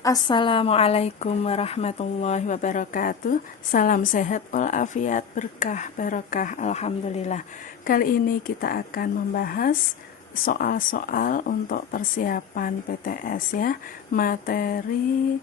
Assalamualaikum warahmatullahi wabarakatuh. Salam sehat walafiat, berkah barokah, alhamdulillah. Kali ini kita akan membahas soal-soal untuk persiapan PTS ya, materi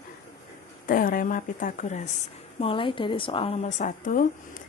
teorema Pitagoras. Mulai dari soal nomor 1,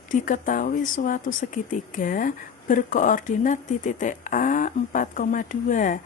diketahui suatu segitiga berkoordinat di titik A 4,2,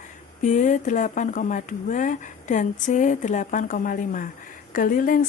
B 8,2 dan C 8,5. Keliling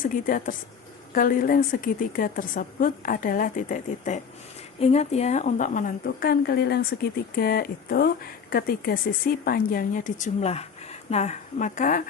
segitiga tersebut adalah titik-titik. Ingat ya, untuk menentukan keliling segitiga itu ketiga sisi panjangnya dijumlah. Nah, maka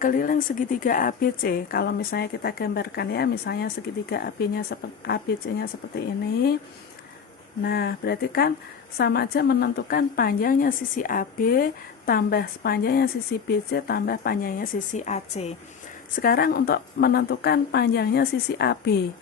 keliling segitiga ABC, kalau misalnya kita gambarkan ya, misalnya segitiga ABC-nya seperti ini. Nah, berarti kan sama aja menentukan panjangnya sisi AB tambah panjangnya sisi BC tambah panjangnya sisi AC. Sekarang untuk menentukan panjangnya sisi AB,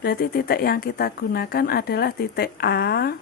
berarti titik yang kita gunakan adalah titik A.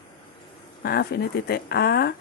Maaf, ini titik A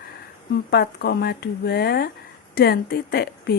4,2 dan titik B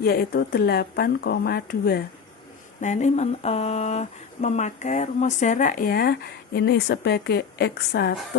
yaitu 8,2. Nah, ini memakai rumus jarak ya. Ini sebagai X1,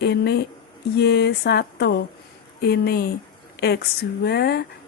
ini Y1, ini X2,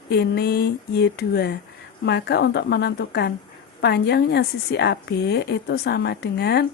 ini Y2. Maka untuk menentukan panjangnya sisi AB itu sama dengan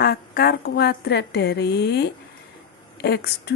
akar kuadrat dari X2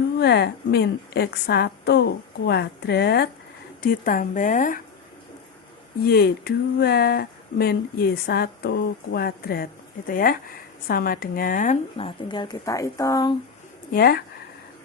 min X1 kuadrat ditambah Y2 min Y1 kuadrat, itu ya, sama dengan, nah tinggal kita hitung ya,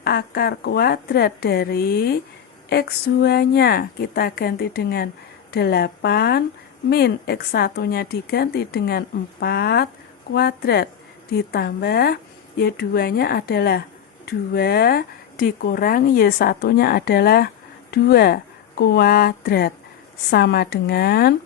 akar kuadrat dari X2 nya kita ganti dengan 8 min X1 nya diganti dengan 4 kuadrat ditambah Y2 nya adalah 2 dikurang Y1 nya adalah 2 kuadrat, sama dengan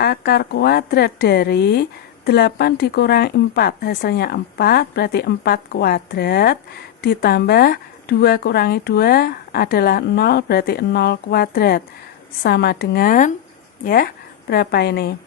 akar kuadrat dari 8 dikurangi 4 hasilnya 4, berarti 4 kuadrat ditambah 2 kurangi 2 adalah 0, berarti 0 kuadrat, sama dengan ya, berapa ini?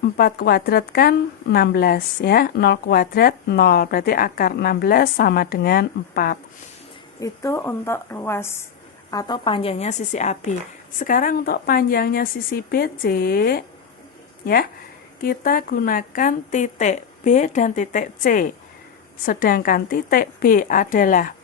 4 kuadrat kan 16 ya, 0 kuadrat 0, berarti akar 16 sama dengan 4. Itu untuk ruas atau panjangnya sisi AB. Sekarang untuk panjangnya sisi BC ya, kita gunakan titik B dan titik C. Sedangkan titik B adalah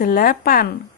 8,2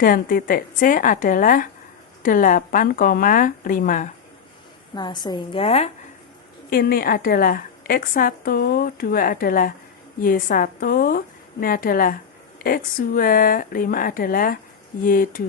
dan titik C adalah 8,5. Nah, sehingga ini adalah X1, 2 adalah Y1, ini adalah X2, 5 adalah Y2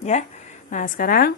ya. Nah, sekarang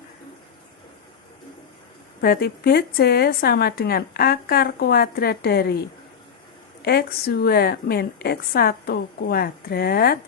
berarti BC sama dengan akar kuadrat dari X2 min X1 kuadrat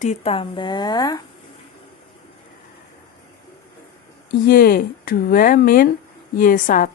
ditambah Y2 min Y1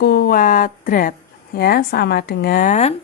kuadrat ya, sama dengan,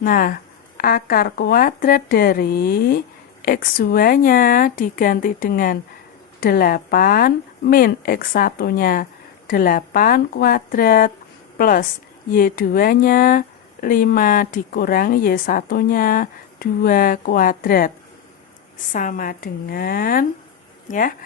nah akar kuadrat dari X2 nya diganti dengan 8 min X1 nya 8 kuadrat plus Y2 nya 5 dikurangi Y1 nya 2 kuadrat, sama dengan ya,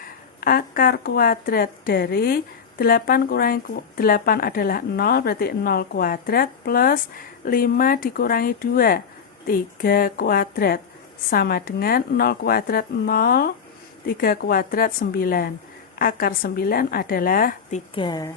akar kuadrat dari 8 kurangi 8 adalah 0, berarti 0 kuadrat plus 5 dikurangi 2, 3 kuadrat, sama dengan 0 kuadrat 0, 3 kuadrat 9. Akar 9 adalah 3.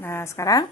Nah, sekarang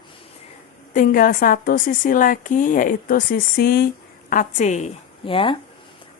tinggal satu sisi lagi, yaitu sisi AC ya.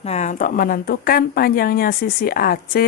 Nah, untuk menentukan panjangnya sisi AC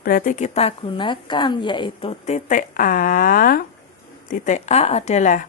berarti kita gunakan yaitu titik A. Titik A adalah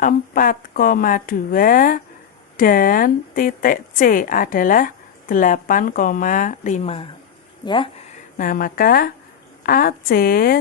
4,2 dan titik C adalah 8,5 ya. Nah, maka AC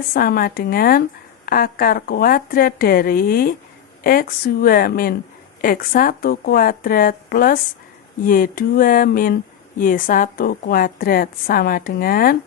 sama dengan akar kuadrat dari X2 min X1 kuadrat plus Y2 min Y1 kuadrat, sama dengan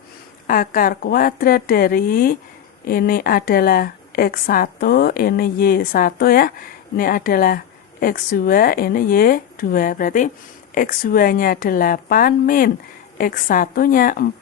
akar kuadrat dari ini adalah X1, ini Y1 ya. Ini adalah X2, ini Y2. Berarti X2-nya 8 min X1-nya 4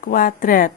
kuadrat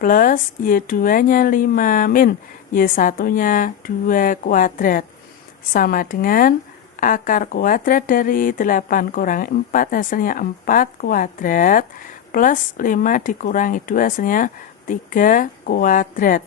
plus Y2-nya 5 min Y1-nya 2 kuadrat sama dengan akar kuadrat dari 8 kurangi 4 hasilnya 4 kuadrat plus 5 dikurangi 2 hasilnya 3 kuadrat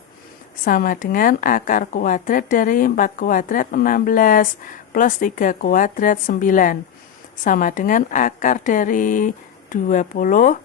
sama dengan akar kuadrat dari 4 kuadrat 16 plus 3 kuadrat 9 sama dengan akar dari 25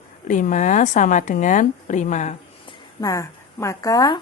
sama dengan 5. Nah, maka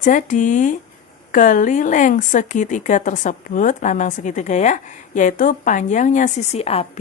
jadi keliling segitiga tersebut, lambang segitiga ya, yaitu panjangnya sisi AB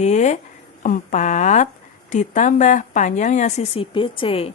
4 ditambah panjangnya sisi BC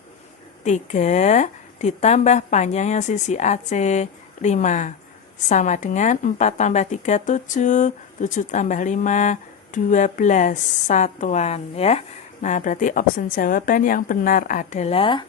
3 ditambah panjangnya sisi AC 5 sama dengan 4 tambah 3 7, 7 tambah 5 12 satuan ya. Nah, berarti opsi jawaban yang benar adalah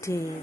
D.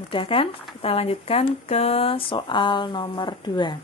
Mudah kan? Kita lanjutkan ke soal nomor 2.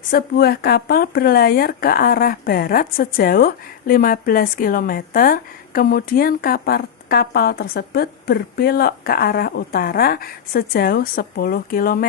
Sebuah kapal berlayar ke arah barat sejauh 15 km, kemudian kapal tersebut berbelok ke arah utara sejauh 10 km.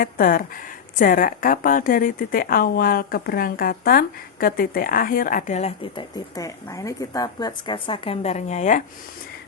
Jarak kapal dari titik awal keberangkatan ke titik akhir adalah titik-titik. Nah, ini kita buat sketsa gambarnya ya.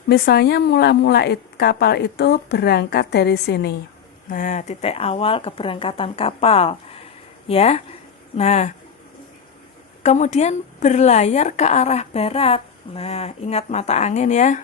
Misalnya mula-mula kapal itu berangkat dari sini. Nah, titik awal keberangkatan kapal. Ya. Nah, kemudian berlayar ke arah barat. Nah, ingat mata angin ya.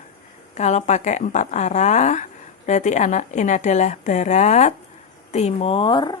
Kalau pakai 4 arah, berarti ini adalah barat, timur,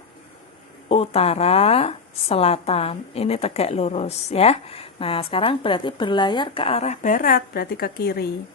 utara, selatan. Ini tegak lurus ya. Nah, sekarang berarti berlayar ke arah barat, berarti ke kiri.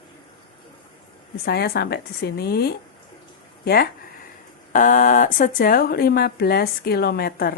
Misalnya sampai di sini ya. Sejauh 15 km.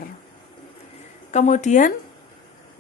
Kemudian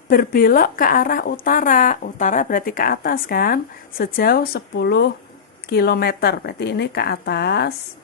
berbelok ke arah utara. Utara berarti ke atas kan? Sejauh 10 km. Berarti ini ke atas.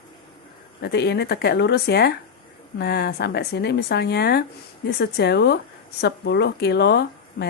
Berarti ini tegak lurus ya. Nah, sampai sini misalnya ini sejauh 10 km.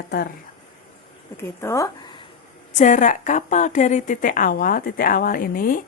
Begitu. Jarak kapal dari titik awal ini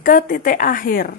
ke titik akhir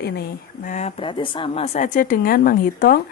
ini. Nah, berarti sama saja dengan menghitung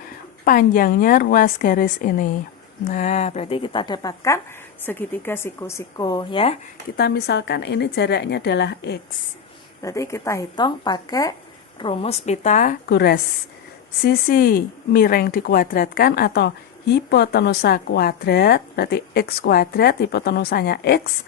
panjangnya ruas garis ini. Nah, berarti kita dapatkan segitiga siku-siku ya. Kita misalkan ini jaraknya adalah X. Berarti kita hitung pakai rumus Pythagoras. Sisi miring dikuadratkan atau hipotenusa kuadrat, berarti X kuadrat, hipotenusanya X.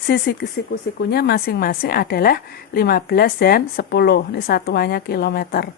Sisi siku-sikunya masing-masing adalah 15 dan 10. Ini satuannya kilometer.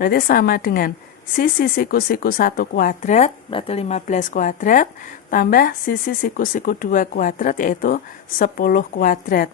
Berarti sama dengan sisi siku-siku 1 kuadrat, berarti 15 kuadrat, tambah sisi siku-siku 2 kuadrat, yaitu 10 kuadrat.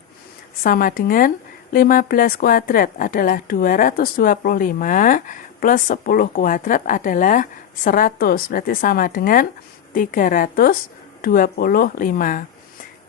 Sama dengan 15 kuadrat adalah 225, plus 10 kuadrat adalah 100, berarti sama dengan 325.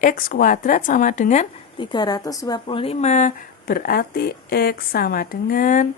X kuadrat sama dengan 325, berarti X sama dengan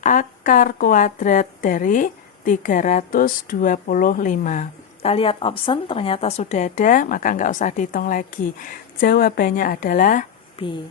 akar kuadrat dari 325. Kita lihat option, ternyata sudah ada, maka nggak usah dihitung lagi. Jawabannya adalah B.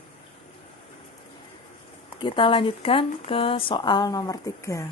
Kita lanjutkan ke soal nomor 3.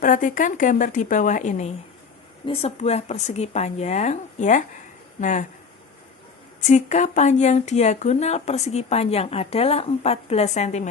Perhatikan gambar di bawah ini. Ini sebuah persegi panjang ya. Nah, jika panjang diagonal persegi panjang adalah 14 cm,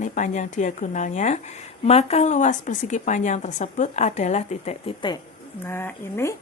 ini panjang diagonalnya, maka luas persegi panjang tersebut adalah titik-titik. Nah, ini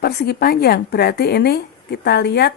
persegi panjang, berarti ini kita lihat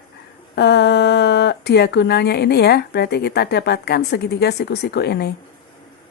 diagonalnya ini ya, berarti kita dapatkan segitiga siku-siku ini.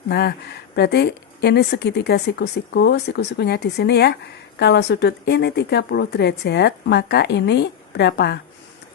Nah, berarti ini segitiga siku-siku, siku-sikunya di sini ya. Kalau sudut ini 30 derajat, maka ini berapa?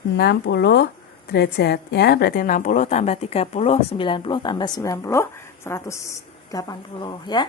60 derajat ya. Berarti 60 tambah 30, 90 tambah 90, 180 ya.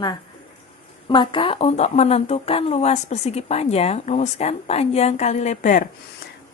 Nah, Maka untuk menentukan luas persegi panjang, rumuskan panjang kali lebar.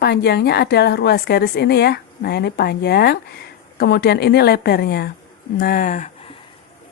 Panjangnya adalah ruas garis ini ya. Nah, ini panjang, kemudian ini lebarnya. Nah,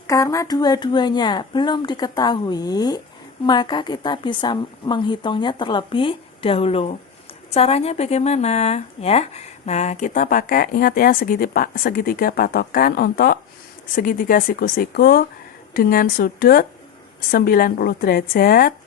karena dua-duanya belum diketahui, maka kita bisa menghitungnya terlebih dahulu. Caranya bagaimana ya? Nah, kita pakai, ingat ya, segitiga patokan untuk segitiga siku-siku dengan sudut 90 derajat,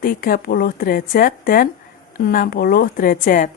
30 derajat, dan 60 derajat.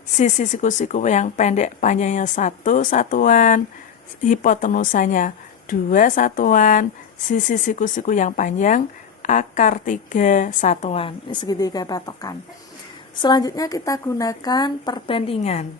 Sisi siku-siku yang pendek panjangnya 1 satuan, hipotenusanya 2 satuan, sisi siku-siku yang panjang akar 3 satuan. Ini segitiga patokan. Selanjutnya kita gunakan perbandingan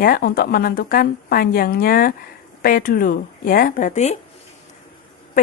ya untuk menentukan panjangnya P dulu ya. Berarti P,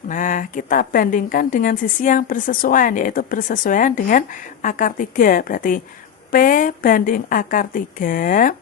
nah kita bandingkan dengan sisi yang bersesuaian, yaitu bersesuaian dengan akar 3. Berarti P banding akar 3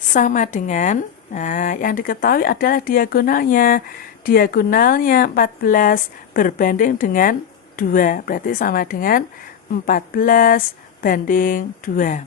sama dengan, nah yang diketahui adalah diagonalnya. Diagonalnya 14 berbanding dengan 2. Berarti sama dengan 14 banding 2.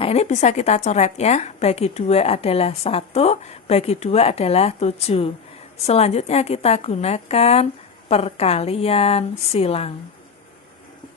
Nah ini bisa kita coret ya. Bagi 2 adalah 1, bagi 2 adalah 7. Selanjutnya kita gunakan perkalian silang.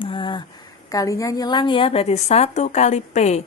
Nah, kalinya nyilang ya, berarti 1 kali P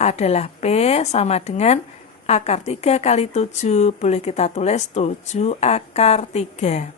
adalah P sama dengan akar 3 kali 7, boleh kita tulis 7 akar 3.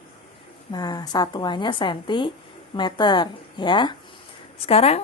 Nah, satuannya sentimeter ya. Sekarang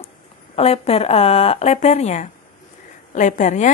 lebarnya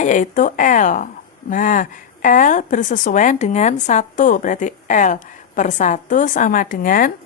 yaitu L. Nah, L bersesuaian dengan 1, berarti L per 1 sama dengan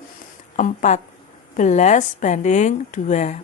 14 banding 2.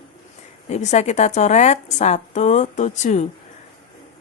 Ini bisa kita coret 1, 7.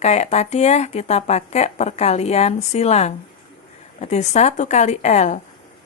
Kayak tadi ya, kita pakai perkalian silang. Berarti 1 kali L.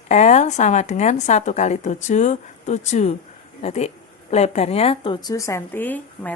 L sama dengan 1 kali 7, 7. Berarti lebarnya 7 cm.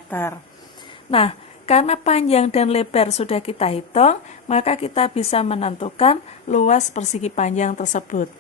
Nah, karena panjang dan lebar sudah kita hitung, maka kita bisa menentukan luas persegi panjang tersebut.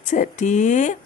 Jadi,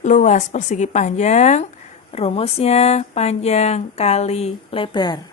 luas persegi panjang, rumusnya panjang kali lebar.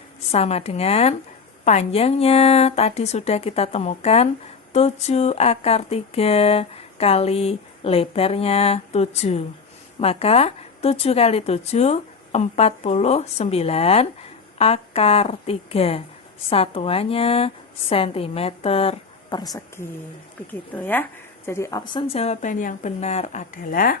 Sama dengan panjangnya tadi sudah kita temukan 7 akar 3 kali lebarnya 7. Maka 7 kali 7, 49 akar 3. Satuannya sentimeter persegi. Begitu ya. Jadi option jawaban yang benar adalah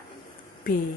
B.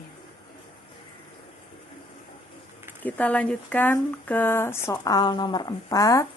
Kita lanjutkan ke soal nomor 4.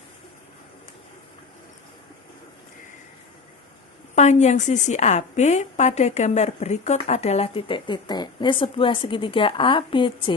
Panjang sisi AB pada gambar berikut adalah titik-titik. Ini sebuah segitiga ABC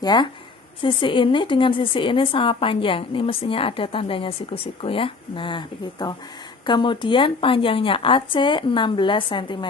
ya. Sisi ini dengan sisi ini sama panjang. Ini mestinya ada tandanya siku-siku ya. Nah, begitu. Kemudian panjangnya AC 16 cm.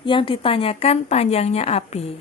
Yang ditanyakan panjangnya AB.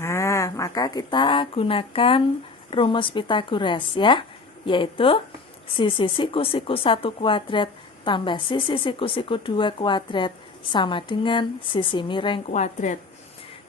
Nah, maka kita gunakan rumus Pythagoras ya, yaitu sisi siku-siku 1 kuadrat tambah sisi siku-siku 2 kuadrat sama dengan sisi miring kuadrat.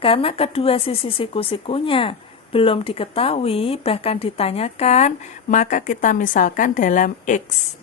Karena kedua sisi siku-sikunya belum diketahui, bahkan ditanyakan, maka kita misalkan dalam X.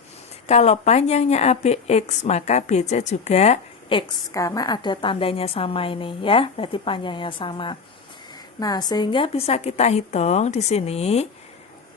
Kalau panjangnya AB X, maka BC juga X, karena ada tandanya sama ini ya, berarti panjangnya sama. Nah, sehingga bisa kita hitung di sini,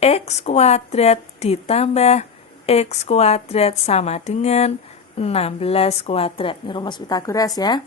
X kuadrat ditambah X kuadrat sama dengan 16 kuadrat. Ini rumus Pythagoras ya.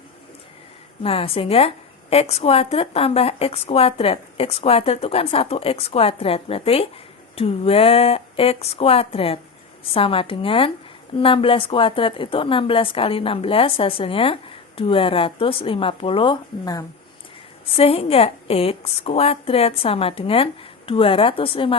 Nah, sehingga X kuadrat tambah X kuadrat. X kuadrat itu kan 1X kuadrat. Berarti 2X kuadrat. Sama dengan 16 kuadrat itu 16 kali 16 hasilnya 256. Sehingga X kuadrat sama dengan 256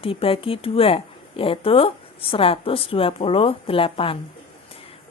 dibagi 2, yaitu 128.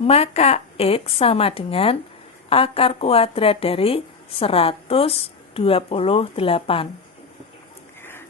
Maka X sama dengan akar kuadrat dari 128.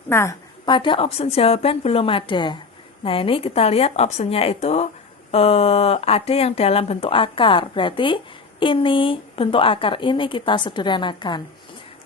Nah, pada option jawaban belum ada. Nah, ini kita lihat optionnya itu ada yang dalam bentuk akar. Berarti ini bentuk akar ini kita sederhanakan.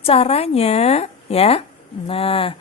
Caranya ya. Nah,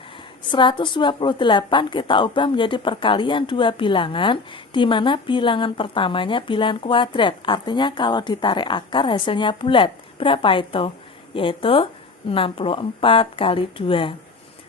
128 kita ubah menjadi perkalian dua bilangan, di mana bilangan pertamanya bilangan kuadrat. Artinya kalau ditarik akar hasilnya bulat. Berapa itu? Yaitu 64 kali 2.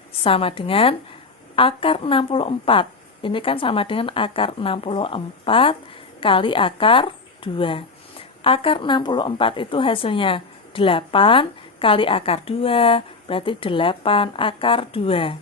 Sama dengan akar 64. Ini kan sama dengan akar 64 kali akar 2. Akar 64 itu hasilnya 8 kali akar 2, berarti 8 akar 2.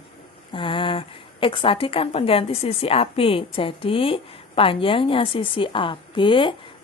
Nah, X tadi kan pengganti sisi AB, jadi panjangnya sisi AB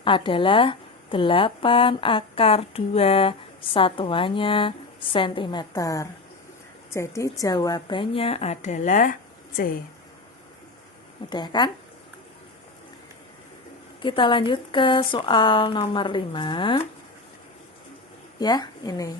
adalah 8 akar 2, satuannya cm. Jadi jawabannya adalah C. Mudah kan? Kita lanjut ke soal nomor 5. Ya, ini.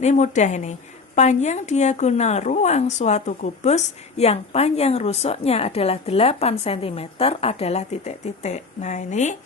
Ini mudah ini. Panjang diagonal ruang suatu kubus yang panjang rusuknya adalah 8 cm adalah titik-titik. Nah, ini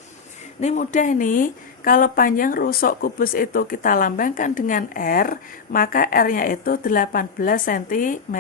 mudah ini. Kalau panjang rusuk kubus itu kita lambangkan dengan R, maka R-nya itu 18 cm.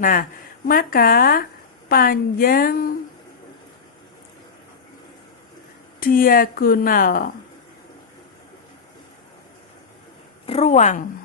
Nah, maka panjang diagonal ruang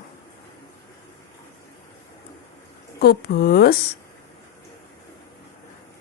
kubus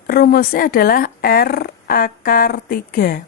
rumusnya adalah R akar 3.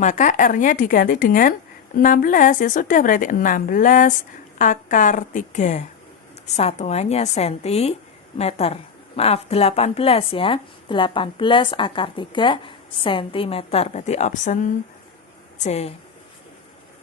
Maka R-nya diganti dengan 16, ya sudah berarti 16 akar 3. Satuannya cm. Maaf, 18 ya. 18 akar 3 cm. Berarti option C.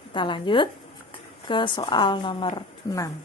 Kita lanjut ke soal nomor 6.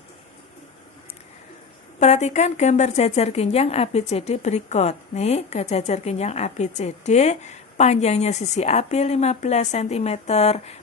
Perhatikan gambar jajar genjang ABCD berikut. Nih, ke jajar genjang ABCD, panjangnya sisi AB 15 cm,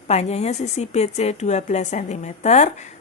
panjangnya sisi BC 12 cm,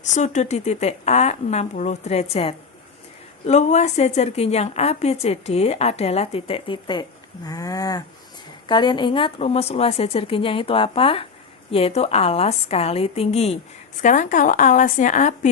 sudut di titik A 60 derajat. Luas jajar genjang ABCD adalah titik-titik. Nah, kalian ingat rumus luas jajar genjang itu apa? Yaitu alas kali tinggi. Sekarang kalau alasnya AB,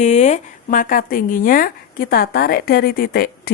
maka tingginya kita tarik dari titik D,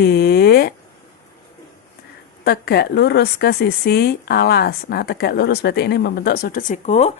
tegak lurus ke sisi alas. Nah, tegak lurus berarti ini membentuk sudut siku.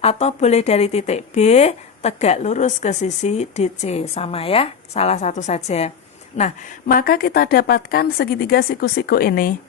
Atau boleh dari titik B, tegak lurus ke sisi DC. Sama ya, salah satu saja. Nah, maka kita dapatkan segitiga siku-siku ini.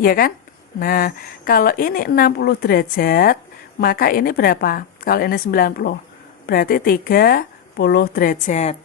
Ya kan? Nah, kalau ini 60 derajat, maka ini berapa? Kalau ini 90, berarti 30 derajat.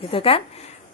Gitu kan?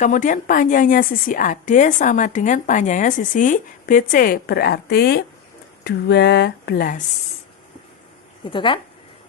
Kemudian panjangnya sisi AD sama dengan panjangnya sisi BC, berarti 12. Gitu kan?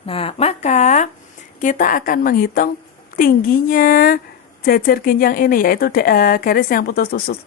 Nah, maka kita akan menghitung tingginya jajar genjang ini, yaitu garis yang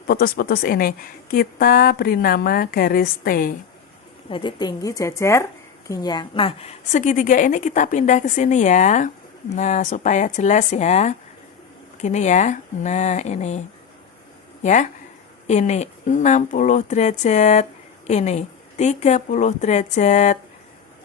putus-putus ini. Kita beri nama garis T. Berarti tinggi jajar genjang. Nah, segitiga ini kita pindah ke sini ya. Nah, supaya jelas ya. Gini ya. Nah, ini. Ya. Ini 60 derajat, ini 30 derajat.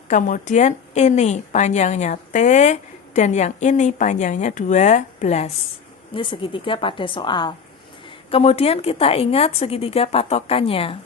Kemudian ini panjangnya T dan yang ini panjangnya 12. Ini segitiga pada soal. Kemudian kita ingat segitiga patokannya.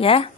Ya.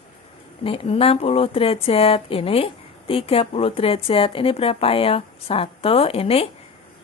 Ini 60 derajat, ini 30 derajat. Ini berapa ya? 1, ini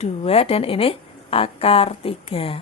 2, dan ini akar 3.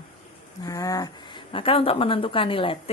Nah, maka untuk menentukan nilai T,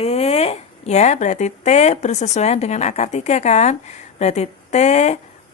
ya berarti T bersesuaian dengan akar 3 kan? Berarti T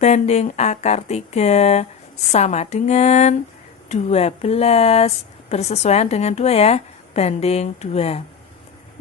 banding akar 3 sama dengan 12, bersesuaian dengan 2 ya, banding 2.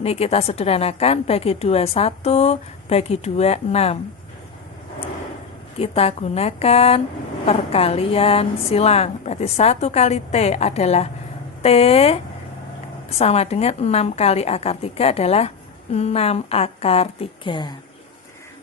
Ini kita sederhanakan, bagi 2 1, bagi 2 6. Kita gunakan perkalian silang. Berarti 1 kali T adalah T sama dengan 6 kali akar 3 adalah 6 akar 3.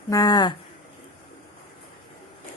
Nah,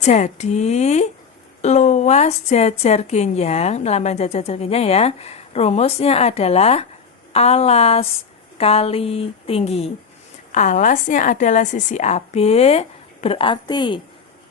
jadi luas jajar genjang, lambang jajar genjang ya, rumusnya adalah alas kali tinggi. alasnya adalah sisi AB, berarti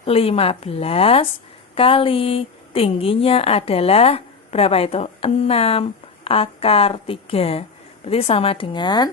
15 kali tingginya adalah berapa itu? 6 akar 3. Berarti sama dengan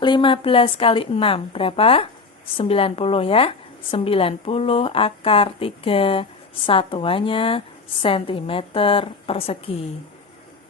15 kali 6 berapa? 90 ya. 90 akar 3 satuannya sentimeter persegi.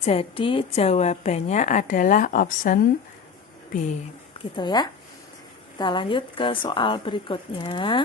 Jadi jawabannya adalah option B. Gitu ya. Kita lanjut ke soal berikutnya,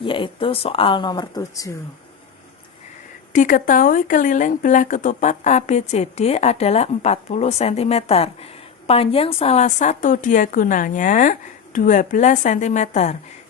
yaitu soal nomor 7. Diketahui keliling belah ketupat ABCD adalah 40 cm. Panjang salah satu diagonalnya 12 cm.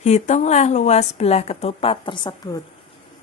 Hitunglah luas belah ketupat tersebut.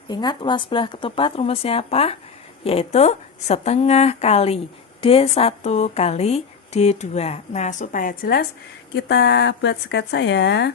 Ingat luas belah ketupat rumusnya apa? Yaitu setengah kali D1 kali D2. Nah, supaya jelas kita buat sketsa ya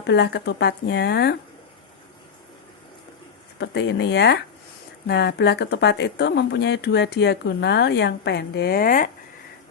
belah ketupatnya. Seperti ini ya. Nah, belah ketupat itu mempunyai dua diagonal yang pendek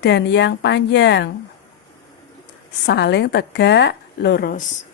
dan yang panjang, saling tegak lurus.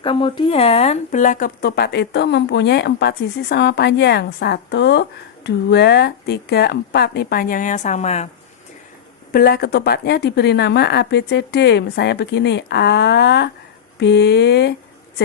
Kemudian belah ketupat itu mempunyai 4 sisi sama panjang, 1, 2, 3, 4 nih panjangnya sama. Belah ketupatnya diberi nama ABCD, misalnya begini, A, B, C,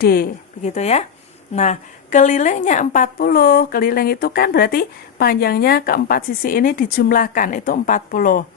D, begitu ya. Nah, kelilingnya 40, keliling itu kan berarti panjangnya keempat sisi ini dijumlahkan, itu 40.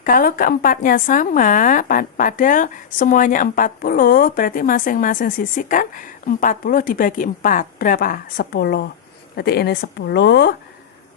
Kalau keempatnya sama, padahal semuanya 40, berarti masing-masing sisi kan 40 dibagi 4, berapa? 10. Berarti ini 10,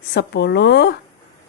10,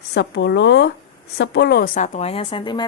10, 10, satuannya cm.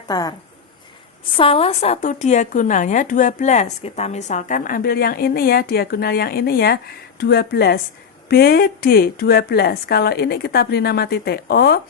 Salah satu diagonalnya 12. Kita misalkan ambil yang ini ya, diagonal yang ini ya, 12. BD 12. Kalau ini kita beri nama titik O,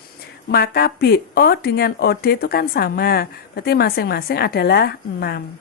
maka BO dengan OD itu kan sama. Berarti masing-masing adalah 6.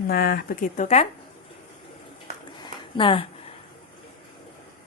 Nah, begitu kan? Nah,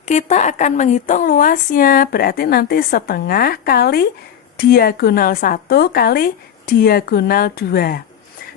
kita akan menghitung luasnya. Berarti nanti setengah kali diagonal 1 kali diagonal 2.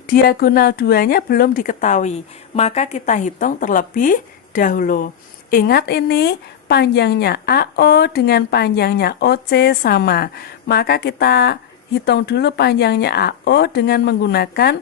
Diagonal 2-nya belum diketahui, maka kita hitung terlebih dahulu. Ingat ini panjangnya AO dengan panjangnya OC sama, maka kita hitung dulu panjangnya AO dengan menggunakan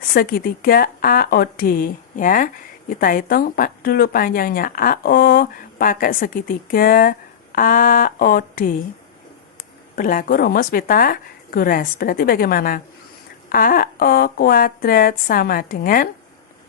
segitiga AOD ya. Kita hitung dulu panjangnya AO pakai segitiga AOD. Berlaku rumus Pythagoras. Berarti bagaimana? AO kuadrat sama dengan,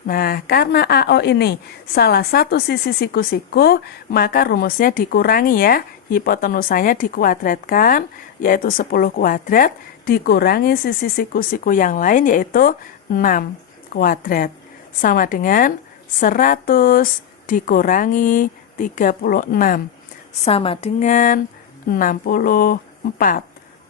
nah karena AO ini salah satu sisi siku-siku, maka rumusnya dikurangi ya. Hipotenusanya dikuadratkan, yaitu 10 kuadrat, dikurangi sisi siku-siku yang lain, yaitu 6 kuadrat. Sama dengan 100 dikurangi 36, sama dengan 64.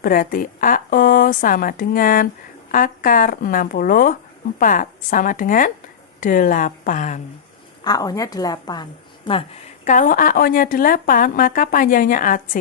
Berarti AO sama dengan akar 64, sama dengan 8. AO-nya 8. Nah, kalau AO-nya 8, maka panjangnya AC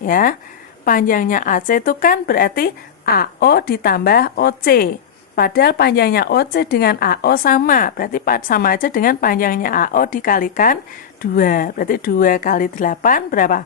ya. Panjangnya AC itu kan berarti AO ditambah OC. Padahal panjangnya OC dengan AO sama, berarti sama aja dengan panjangnya AO dikalikan 2. Berarti 2 kali 8 berapa?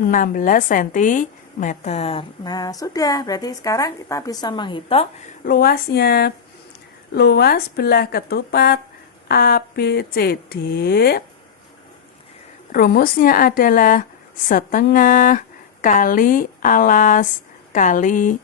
16 cm. Nah, sudah. Berarti sekarang kita bisa menghitung luasnya. Luas belah ketupat ABCD, rumusnya adalah setengah kali alas kali,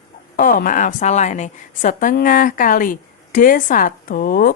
setengah kali D1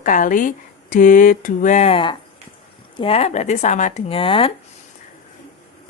kali D2 ya, berarti sama dengan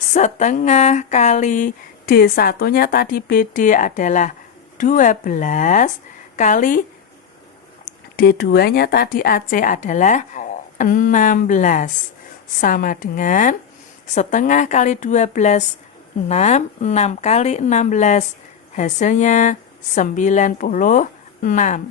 setengah kali D1-nya tadi BD adalah 12 kali D2-nya tadi AC adalah 16, sama dengan setengah kali 12, 6 kali 16, hasilnya 96,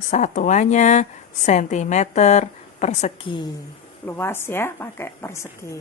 satuannya sentimeter persegi. Luas ya, pakai persegi.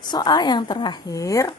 Soal yang terakhir,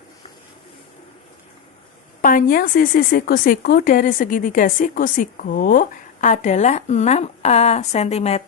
Panjang sisi siku-siku dari segitiga siku-siku adalah 6A cm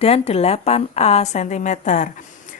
dan 8A cm.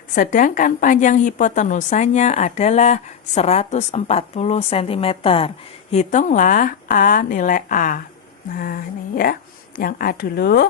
Sedangkan panjang hipotenusanya adalah 140 cm. Hitunglah A, nilai A. Nah, ini ya, yang A dulu.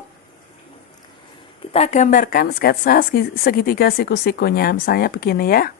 Kita gambarkan sketsa segitiga siku-sikunya. Misalnya begini ya.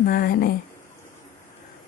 Nah, ini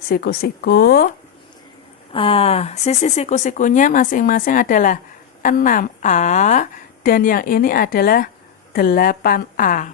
siku-siku. Sisi siku-sikunya masing-masing adalah 6A dan yang ini adalah 8A.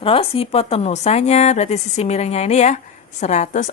Terus hipotenusanya berarti sisi miringnya ini ya 140,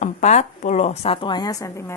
satuannya cm.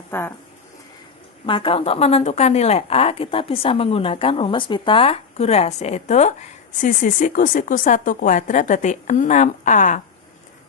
Maka untuk menentukan nilai A kita bisa menggunakan rumus Pythagoras, yaitu sisi siku-siku 1 kuadrat berarti 6A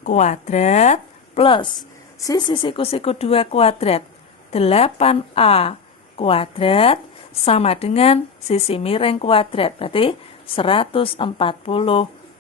kuadrat plus sisi siku-siku 2 kuadrat 8A kuadrat sama dengan sisi miring kuadrat berarti 140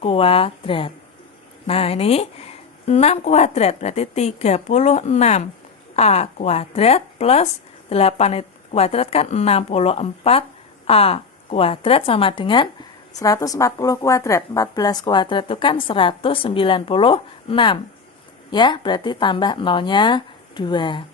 kuadrat. Nah, ini 6 kuadrat berarti 36A kuadrat plus 8 kuadrat kan 64A kuadrat sama dengan 140 kuadrat. 14 kuadrat itu kan 196. Ya, berarti tambah nolnya 2.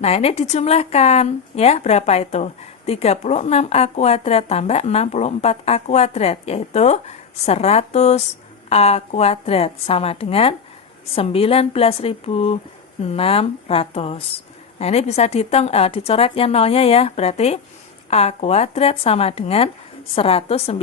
Nah, ini dijumlahkan ya, berapa itu? 36A kuadrat tambah 64A kuadrat, yaitu 100A kuadrat sama dengan 19.600. Nah, ini bisa dihitung, dicoret ya nolnya ya, berarti A kuadrat sama dengan 196.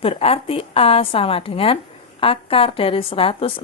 Berarti A sama dengan akar dari 196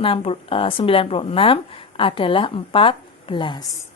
adalah 14.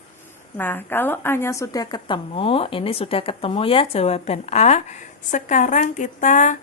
Nah, kalau A-nya sudah ketemu, ini sudah ketemu ya jawaban A. Sekarang kita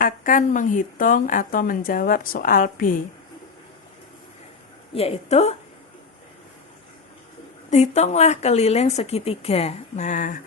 akan menghitung atau menjawab soal B, yaitu hitunglah keliling segitiga. Nah,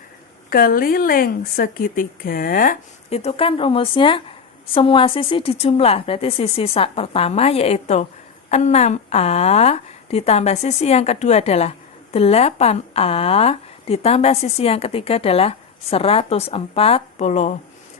keliling segitiga itu kan rumusnya semua sisi dijumlah. Berarti sisi pertama yaitu 6A ditambah sisi yang kedua adalah 8A ditambah sisi yang ketiga adalah 140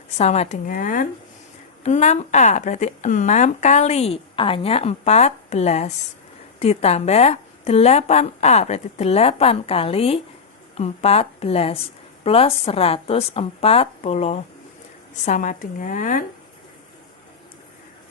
sama dengan 6A berarti 6 kali A-nya 14 ditambah 8A berarti 8 kali 14 plus 140 sama dengan,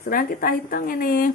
sekarang kita hitung ini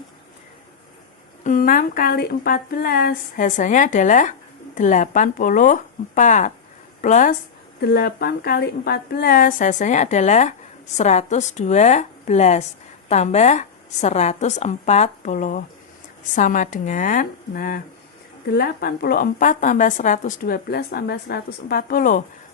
6 kali 14 hasilnya adalah 84 plus 8 kali 14 hasilnya adalah 112 tambah 140 sama dengan, nah 84 tambah 112 tambah 140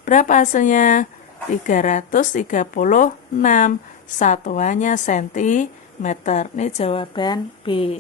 berapa hasilnya? 336, satuannya sentimeter. Ini jawaban B.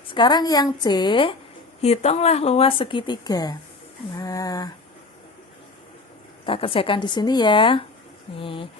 Sekarang yang C, hitunglah luas segitiga. Nah, kita kerjakan di sini ya. Nih,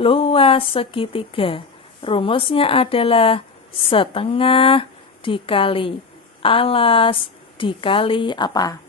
luas segitiga. Rumusnya adalah setengah dikali alas dikali apa?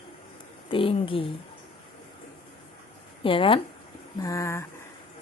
Tinggi. Ya kan? Nah,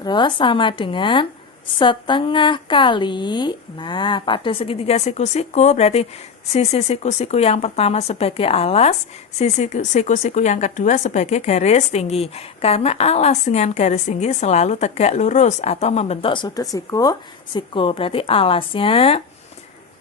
terus sama dengan setengah kali, nah pada segitiga siku-siku berarti sisi siku-siku yang pertama sebagai alas, sisi siku-siku yang kedua sebagai garis tinggi. Karena alas dengan garis tinggi selalu tegak lurus atau membentuk sudut siku-siku. Berarti alasnya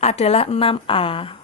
adalah 6A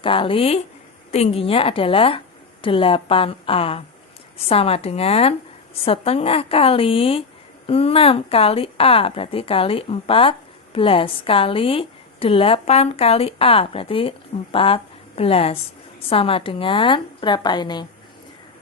kali tingginya adalah 8A sama dengan setengah kali 6 kali A berarti kali 14 kali 8 kali A berarti 14 sama dengan berapa ini?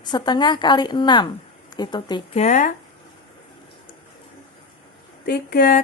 Setengah kali 6 itu 3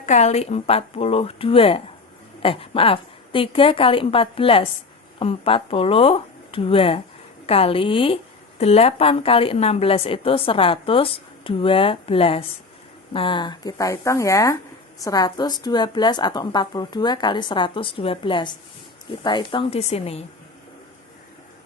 kali 42 3 kali 14 42 kali 8 kali 16 itu 112. Nah, kita hitung ya. 112 atau 42 kali 112. Kita hitung di sini.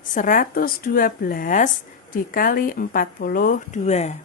112 dikali 42.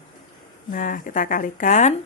Nah, kita kalikan.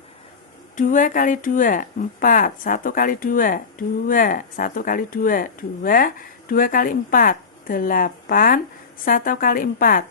2 kali 2, 4. 1 kali 2, 2. 1 kali 2, 2. 2 kali 4, 8. 1 kali 4,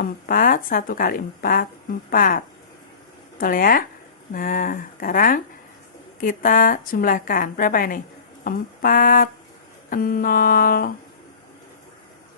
4. 1 kali 4, 4. Betul ya? Nah, sekarang kita jumlahkan. Berapa ini? 4, 0,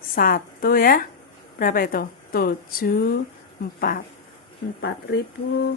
1 ya. Berapa itu? 7, 4. 4.704.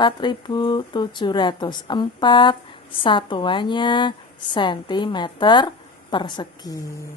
4.704 satuannya sentimeter persegi.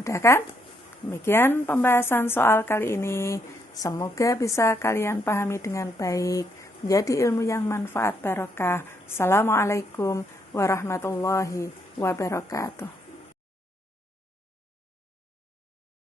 Udah kan? Demikian pembahasan soal kali ini. Semoga bisa kalian pahami dengan baik, menjadi ilmu yang manfaat barokah. Assalamualaikum warahmatullahi wabarakatuh.